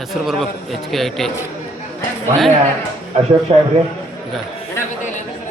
ಹೆಸರು ಬರಬೇಕು HKIT ಮಾನ್ಯ ಅಶೋಕ್ ಸಾಹೇಬ್ರೆ, ಈಗ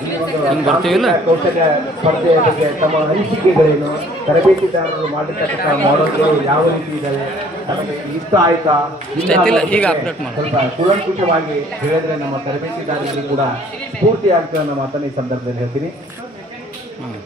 ಈ ಒಂದು ಹಿಂಗೆ ಬರ್ತೀವಿಲ್ಲ ಕೌಶಲ್ಯ ಸ್ಪರ್ಧೆಯ ಬಗ್ಗೆ ತಮ್ಮ ಅನಿಸಿಕೆಗಳೇನು? ತರಬೇತಿದಾರರು ಮಾಡಿರ್ತಕ್ಕಂಥ ಮಾಡಲ್ಗಳು ಯಾವ ರೀತಿ ಇದ್ದಾವೆ? ನಮಗೆ ಇಷ್ಟ ಆಯ್ತಾ? ಇಷ್ಟಾಯ್ತಿಲ್ಲ, ಈಗ ಅಪ್ಡೇಟ್ ಮಾಡಿ. ಸ್ವಲ್ಪ ಕೂಲಂಕುಷವಾಗಿ ಹೇಳಿದ್ರೆ ನಮ್ಮ ತರಬೇತಿದಾರರಿಗೆ ಕೂಡ ಸ್ಫೂರ್ತಿ ಆಗ್ತದೆ ಅನ್ನೋ ಮಾತನ್ನು ಈ ಸಂದರ್ಭದಲ್ಲಿ ಹೇಳ್ತೀನಿ.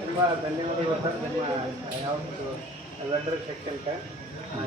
ತುಂಬ ಧನ್ಯವಾದಗಳು ಸರ್. ನಿಮ್ಮ ಯಾವುದು ವೆಲ್ಡರ್ ಸೆಕ್ಷನ್ಗೆ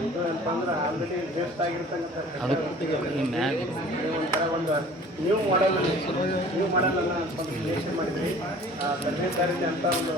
ಇದು ಅಂತಂದ್ರೆ ಆಲ್ರೆಡಿ ವೇಸ್ಟ್ ಆಗಿರ್ತಕ್ಕಂಥ ಅದು ಮ್ಯಾಗ ಒಂಥರ ಒಂದು ನ್ಯೂ ಮಾಡಲನ್ನು ಒಂದು ಕ್ರಿಯೇಷನ್ ಮಾಡಿದ್ವಿ. ತರಬೇತಿದಾರರಿಗೆ ಅಂತ ಒಂದು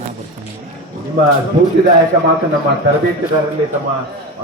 ನಾ ಬರ್ತೀನಿ. ನಿಮ್ಮ ಸ್ಫೂರ್ತಿದಾಯಕ ಮಾತು ನಮ್ಮ ತರಬೇತಿದಾರರಲ್ಲಿ ತಮ್ಮ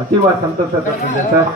ಅತೀವ ಸಂತೋಷ ತಂದಿದೆ ಸರ್.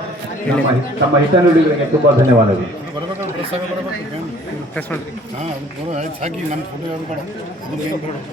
ತಮ್ಮ ಹಿತನುಡಿಗಳಿಗೆ ತುಂಬಾ ಧನ್ಯವಾದಗಳು. ಹಾಂ ಅದು ಸಾಕಿ ನಮ್ಮ ಫೋಟೋ ಯಾರು ಬೇಡ ಅದಕ್ಕೆ ಏನು ಬೇಡ